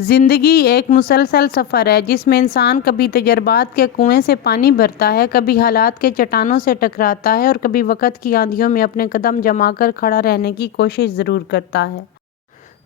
زندگی ایک مسلسل سفر ہے جس میں انسان کبھی تجربات کے کنویں سے پانی بھرتا ہے، کبھی حالات کے چٹانوں سے ٹکراتا ہے اور کبھی وقت کی آندھیوں میں اپنے قدم جما کر کھڑا رہنے کی کوشش ضرور کرتا ہے۔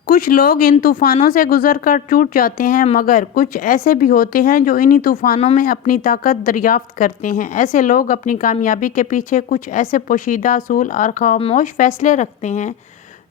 کچھ لوگ ان طوفانوں سے گزر کر ٹوٹ جاتے ہیں، مگر کچھ ایسے بھی ہوتے ہیں جو انہی طوفانوں میں اپنی طاقت دریافت کرتے ہیں۔ ایسے لوگ اپنی کامیابی کے پیچھے کچھ ایسے پوشیدہ اصول اور خاموش فیصلے رکھتے ہیں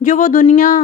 جو وہ دنیا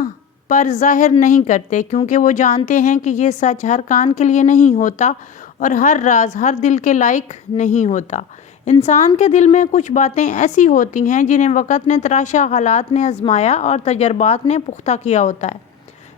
پر ظاہر نہیں کرتے، کیونکہ وہ جانتے ہیں کہ یہ سچ ہر کان کے لیے نہیں ہوتا اور ہر راز ہر دل کے لائق نہیں ہوتا۔ انسان کے دل میں کچھ باتیں ایسی ہوتی ہیں جنہیں وقت نے تراشا، حالات نے آزمایا اور تجربات نے پختہ کیا ہوتا ہے۔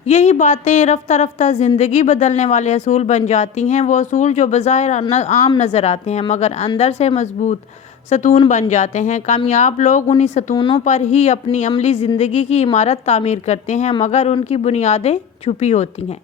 یہی باتیں رفتہ رفتہ زندگی بدلنے والے اصول بن جاتی ہیں، وہ اصول جو بظاہر عام نظر آتے ہیں مگر اندر سے مضبوط ستون بن جاتے ہیں۔ کامیاب لوگ انہی ستونوں پر ہی اپنی عملی زندگی کی عمارت تعمیر کرتے ہیں، مگر ان کی بنیادیں چھپی ہوتی ہیں،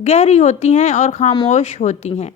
گہری ہوتی ہیں اور خاموش ہوتی ہیں۔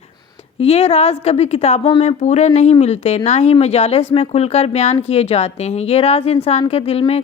یہ راز کبھی کتابوں میں پورے نہیں ملتے، نہ ہی مجالس میں کھل کر بیان کیے جاتے ہیں۔ یہ راز انسان کے دل میں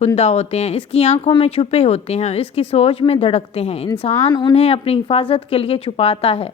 کندہ ہوتے ہیں، اس کی آنکھوں میں چھپے ہوتے ہیں اور اس کی سوچ میں دھڑکتے ہیں۔ انسان انہیں اپنی حفاظت کے لیے چھپاتا ہے،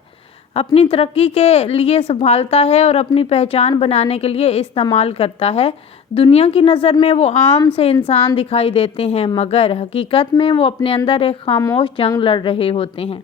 اپنی ترقی کے لیے سنبھالتا ہے اور اپنی پہچان بنانے کے لیے استعمال کرتا ہے۔ دنیا کی نظر میں وہ عام سے انسان دکھائی دیتے ہیں، مگر حقیقت میں وہ اپنے اندر ایک خاموش جنگ لڑ رہے ہوتے ہیں،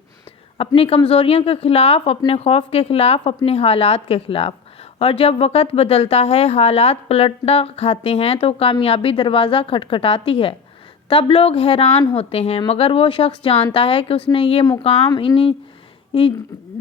اپنی کمزوریوں کے خلاف، اپنے خوف کے خلاف، اپنے حالات کے خلاف۔ اور جب وقت بدلتا ہے، حالات پلٹنا کھاتے ہیں تو کامیابی دروازہ کھٹکھٹاتی ہے، تب لوگ حیران ہوتے ہیں، مگر وہ شخص جانتا ہے کہ اس نے یہ مقام انہی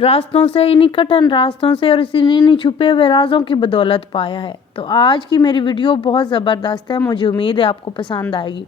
راستوں سے، انہی کٹھن راستوں سے اور انہی چھپے ہوئے رازوں کی بدولت پایا ہے۔ تو آج کی میری ویڈیو بہت زبردست ہے، مجھے امید ہے آپ کو پسند آئے گی۔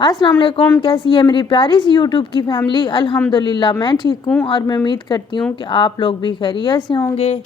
السلام علیکم، کیسی ہے میری پیاری سی یوٹیوب کی فیملی؟ الحمدللہ میں ٹھیک ہوں اور میں امید کرتی ہوں کہ آپ لوگ بھی خیریت سے ہوں گے۔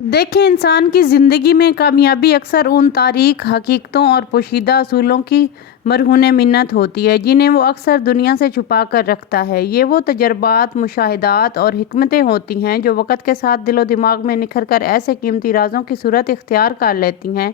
دیکھیں، انسان کی زندگی میں کامیابی اکثر ان تاریک حقیقتوں اور پوشیدہ اصولوں کی مرہون منت ہوتی ہے جنہیں وہ اکثر دنیا سے چھپا کر رکھتا ہے۔ یہ وہ تجربات، مشاہدات اور حکمتیں ہوتی ہیں جو وقت کے ساتھ دل و دماغ میں نکھر کر ایسے قیمتی رازوں کی صورت اختیار کر لیتی ہیں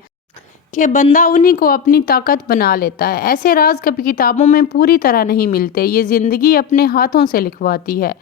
کہ بندہ انہی کو اپنی طاقت بنا لیتا ہے۔ ایسے راز کبھی کتابوں میں پوری طرح نہیں ملتے، یہ زندگی اپنے ہاتھوں سے لکھواتی ہے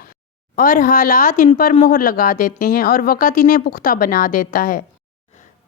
اور حالات ان پر مہر لگا دیتے ہیں اور وقت انہیں پختہ بنا دیتا ہے۔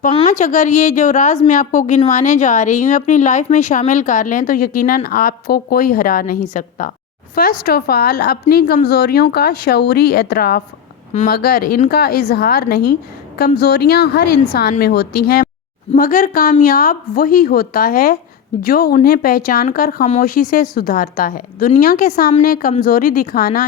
5 اگر یہ جو راز میں آپ کو گنوانے جا رہی ہوں اپنی لائف میں شامل کر لیں تو یقیناً آپ کو کوئی ہرا نہیں سکتا۔ فرسٹ آف آل، اپنی کمزوریوں کا شعوری اعتراف، مگر ان کا اظہار نہیں۔ کمزوریاں ہر انسان میں ہوتی ہیں، مگر کامیاب وہی ہوتا ہے جو انہیں پہچان کر خاموشی سے سدھارتا ہے۔ دنیا کے سامنے کمزوری دکھانا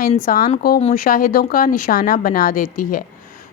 انسان کو مشاہدوں کا نشانہ بنا دیتی ہے۔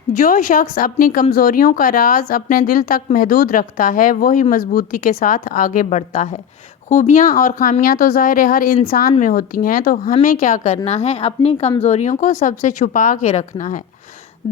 جو شخص اپنی کمزوریوں کا راز اپنے دل تک محدود رکھتا ہے وہی مضبوطی کے ساتھ آگے بڑھتا ہے۔ خوبیاں اور خامیاں تو ظاہر ہر انسان میں ہوتی ہیں، تو ہمیں کیا کرنا ہے؟ اپنی کمزوریوں کو سب سے چھپا کے رکھنا ہے۔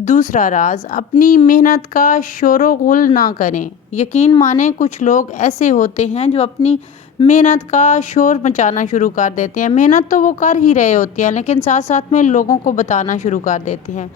دوسرا راز، اپنی محنت کا شور و غل نہ کریں۔ یقین مانیں، کچھ لوگ ایسے ہوتے ہیں جو اپنی محنت کا شور مچانا شروع کر دیتے ہیں۔ محنت تو وہ کر ہی رہے ہوتے ہیں لیکن ساتھ ساتھ میں لوگوں کو بتانا شروع کر دیتے ہیں۔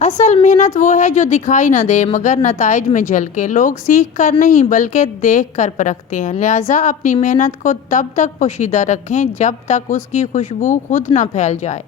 اصل محنت وہ ہے جو دکھائی نہ دے مگر نتائج میں جھلکے۔ لوگ سیکھ کر نہیں بلکہ دیکھ کر پرکھتے ہیں، لہٰذا اپنی محنت کو تب تک پوشیدہ رکھیں جب تک اس کی خوشبو خود نہ پھیل جائے۔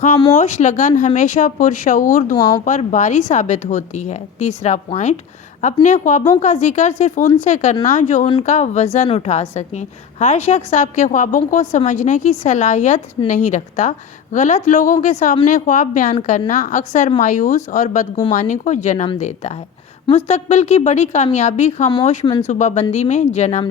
خاموش لگن ہمیشہ پرشعور دعاؤں پر بھاری ثابت ہوتی ہے۔ تیسرا پوائنٹ، اپنے خوابوں کا ذکر صرف ان سے کرنا جو ان کا وزن اٹھا سکیں۔ ہر شخص آپ کے خوابوں کو سمجھنے کی صلاحیت نہیں رکھتا۔ غلط لوگوں کے سامنے خواب بیان کرنا اکثر مایوس اور بدگمانی کو جنم دیتا ہے۔ مستقبل کی بڑی کامیابی خاموش منصوبہ بندی میں جنم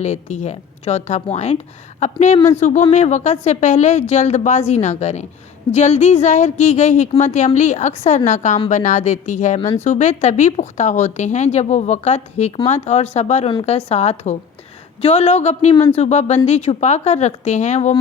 لیتی ہے۔ چوتھا پوائنٹ، اپنے منصوبوں میں وقت سے پہلے جلد بازی نہ کریں۔ جلدی ظاہر کی گئی حکمت عملی اکثر ناکام بنا دیتی ہے۔ منصوبے تبھی پختہ ہوتے ہیں جب وہ وقت، حکمت اور صبر ان کے ساتھ ہو۔ جو لوگ اپنی منصوبہ بندی چھپا کر رکھتے ہیں وہ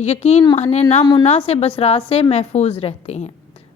یقین مانیں نامناسب اثرات سے محفوظ رہتے ہیں۔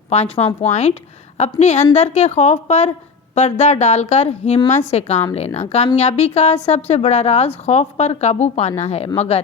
پانچواں پوائنٹ، اپنے اندر کے خوف پر پردہ ڈال کر ہمت سے کام لینا۔ کامیابی کا سب سے بڑا راز خوف پر قابو پانا ہے، مگر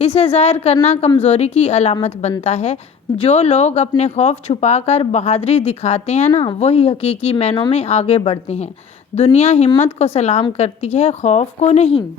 اسے ظاہر کرنا کمزوری کی علامت بنتا ہے۔ جو لوگ اپنے خوف چھپا کر بہادری دکھاتے ہیں وہی حقیقی معنوں میں آگے بڑھتے ہیں۔ دنیا ہمت کو سلام کرتی ہے، خوف کو نہیں۔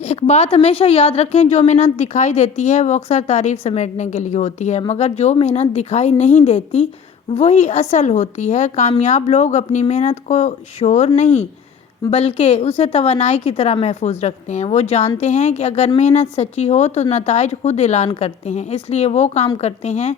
ایک بات ہمیشہ یاد رکھیں، جو محنت دکھائی دیتی ہے وہ اکثر تعریف سمیٹنے کے لیے ہوتی ہے، مگر جو محنت دکھائی نہیں دیتی وہی اصل ہوتی ہے۔ کامیاب لوگ اپنی محنت کو شور نہیں بلکہ اسے توانائی کی طرح محفوظ رکھتے ہیں۔ وہ جانتے ہیں کہ اگر محنت سچی ہو تو نتائج خود اعلان کرتے ہیں، اس لیے وہ کام کرتے ہیں،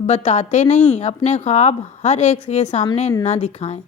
بتاتے نہیں۔ اپنے خواب ہر ایک کے سامنے نہ دکھائیں۔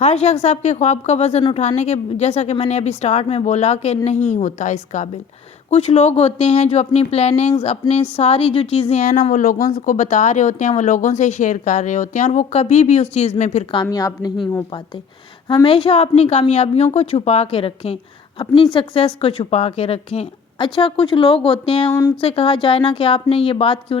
ہر شخص آپ کے خواب کا وزن اٹھانے کے، جیسا کہ میں نے ابھی سٹارٹ میں بولا، کہ نہیں ہوتا اس قابل۔ کچھ لوگ ہوتے ہیں جو اپنی پلاننگز، اپنے ساری جو چیزیں ہیں نا، وہ لوگوں کو بتا رہے ہوتے ہیں، وہ لوگوں سے شیئر کر رہے ہوتے ہیں، اور وہ کبھی بھی اس چیز میں پھر کامیاب نہیں ہو پاتے۔ ہمیشہ اپنی کامیابیوں کو چھپا کے رکھیں، اپنی سکسیس کو چھپا کے رکھیں۔ اچھا، کچھ لوگ ہوتے ہیں، ان سے کہا جائے نا کہ آپ نے یہ بات کیوں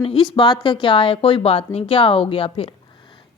نہیں، اس بات کا کیا ہے، کوئی بات نہیں، کیا ہو گیا پھر؟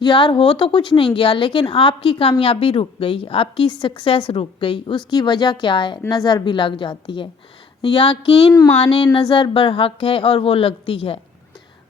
یار، ہو تو کچھ نہیں گیا، لیکن آپ کی کامیابی رک گئی، آپ کی سکسیس رک گئی۔ اس کی وجہ کیا ہے؟ نظر بھی لگ جاتی ہے۔ یقین مانے، نظر برحق ہے اور وہ لگتی ہے۔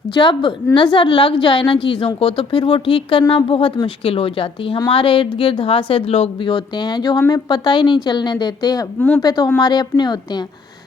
جب نظر لگ جائے نا چیزوں کو، تو پھر وہ ٹھیک کرنا بہت مشکل ہو جاتی ہے۔ ہمارے ارد گرد حاسد لوگ بھی ہوتے ہیں جو ہمیں پتہ ہی نہیں چلنے دیتے، منہ پہ تو ہمارے اپنے ہوتے ہیں،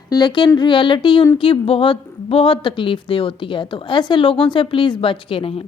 لیکن ریئلٹی ان کی بہت بہت تکلیف دہ ہوتی ہے۔ تو ایسے لوگوں سے پلیز بچ کے رہیں۔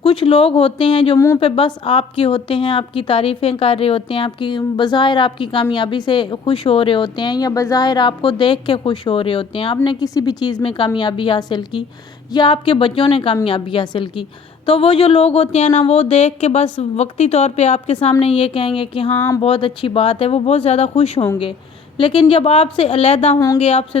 کچھ لوگ ہوتے ہیں جو منہ پہ بس آپ کے ہوتے ہیں، آپ کی تعریفیں کر رہے ہوتے ہیں، آپ کی بظاہر آپ کی کامیابی سے خوش ہو رہے ہوتے ہیں، یا بظاہر آپ کو دیکھ کے خوش ہو رہے ہوتے ہیں۔ آپ نے کسی بھی چیز میں کامیابی حاصل کی یا آپ کے بچوں نے کامیابی حاصل کی، تو وہ جو لوگ ہوتے ہیں نا، وہ دیکھ کے بس وقتی طور پہ آپ کے سامنے یہ کہیں گے کہ ہاں بہت اچھی بات ہے، وہ بہت زیادہ خوش ہوں گے، لیکن جب آپ سے علیحدہ ہوں گے، آپ سے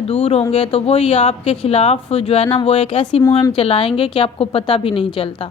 دور ہوں گے، تو وہی آپ کے خلاف جو ہے نا، وہ ایک ایسی مہم چلائیں گے کہ آپ کو پتہ بھی نہیں چلتا۔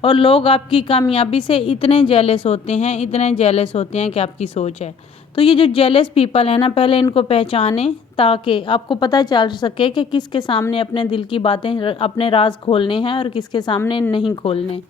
اور لوگ آپ کی کامیابی سے اتنے جیلس ہوتے ہیں، اتنے جیلس ہوتے ہیں کہ آپ کی سوچ ہے۔ تو یہ جو جیلس پیپل ہے نا، پہلے ان کو پہچانیں تاکہ آپ کو پتہ چل سکے کہ کس کے سامنے اپنے دل کی باتیں، اپنے راز کھولنے ہیں اور کس کے سامنے نہیں کھولنے۔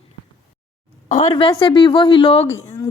اور ویسے بھی وہی لوگ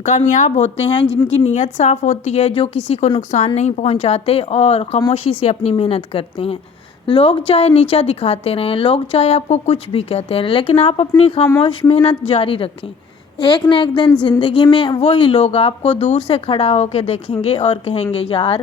کامیاب ہوتے ہیں جن کی نیت صاف ہوتی ہے، جو کسی کو نقصان نہیں پہنچاتے اور خاموشی سے اپنی محنت کرتے ہیں۔ لوگ چاہے نیچا دکھاتے رہیں، لوگ چاہے آپ کو کچھ بھی کہتے رہیں، لیکن آپ اپنی خاموش محنت جاری رکھیں۔ ایک نہ ایک دن زندگی میں وہی لوگ آپ کو دور سے کھڑا ہو کے دیکھیں گے اور کہیں گے، یار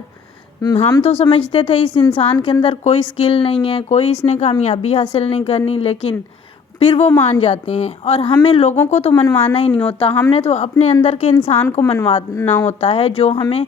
ہم تو سمجھتے تھے اس انسان کے اندر کوئی سکل نہیں ہے، کوئی اس نے کامیابی حاصل نہیں کرنی، لیکن پھر وہ مان جاتے ہیں۔ اور ہمیں لوگوں کو تو منوانا ہی نہیں ہوتا، ہم نے تو اپنے اندر کے انسان کو منوانا ہوتا ہے، جو ہمیں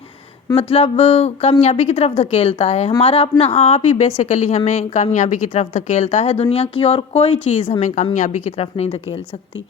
مطلب کامیابی کی طرف دھکیلتا ہے۔ ہمارا اپنا آپ ہی بیسیکلی ہمیں کامیابی کی طرف دھکیلتا ہے، دنیا کی اور کوئی چیز ہمیں کامیابی کی طرف نہیں دھکیل سکتی۔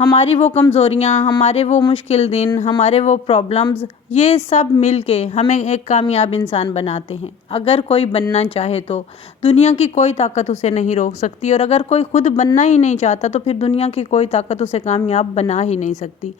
ہماری وہ کمزوریاں، ہمارے وہ مشکل دن، ہمارے وہ پرابلمز، یہ سب مل کے ہمیں ایک کامیاب انسان بناتے ہیں۔ اگر کوئی بننا چاہے تو دنیا کی کوئی طاقت اسے نہیں روک سکتی، اور اگر کوئی خود بننا ہی نہیں چاہتا تو پھر دنیا کی کوئی طاقت اسے کامیاب بنا ہی نہیں سکتی۔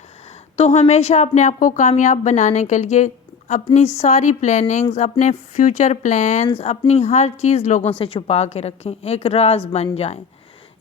تو ہمیشہ اپنے آپ کو کامیاب بنانے کے لیے اپنی ساری پلاننگز، اپنے فیوچر پلانز، اپنی ہر چیز لوگوں سے چھپا کے رکھیں، ایک راز بن جائیں۔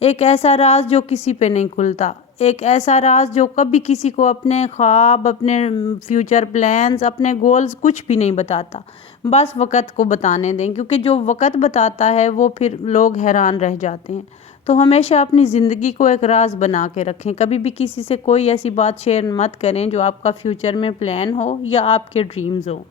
ایک ایسا راز جو کسی پہ نہیں کھلتا، ایک ایسا راز جو کبھی کسی کو اپنے خواب، اپنے فیوچر پلانز، اپنے گولز کچھ بھی نہیں بتاتا۔ بس وقت کو بتانے دیں، کیونکہ جو وقت بتاتا ہے وہ پھر لوگ حیران رہ جاتے ہیں۔ تو ہمیشہ اپنی زندگی کو ایک راز بنا کے رکھیں، کبھی بھی کسی سے کوئی ایسی بات شیئر مت کریں جو آپ کا فیوچر میں پلان ہو یا آپ کے ڈریمز ہو۔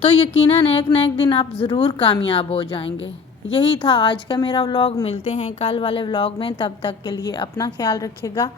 تو یقیناً ایک نہ ایک دن آپ ضرور کامیاب ہو جائیں گے۔ یہی تھا آج کا میرا ولاگ، ملتے ہیں کل والے ولاگ میں، تب تک کے لیے اپنا خیال رکھیے گا،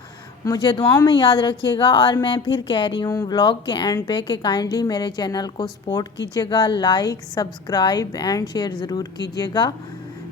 مجھے دعاؤں میں یاد رکھیے گا، اور میں پھر کہہ رہی ہوں ولاگ کے اینڈ پہ کہ کائنڈلی میرے چینل کو سپورٹ کیجیے گا، لائک، سبسکرائب اینڈ شیئر ضرور کیجیے گا۔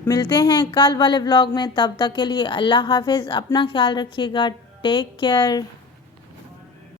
ملتے ہیں کل والے ولاگ میں، تب تک کے لیے اللہ حافظ، اپنا خیال رکھیے گا، ٹیک کیئر۔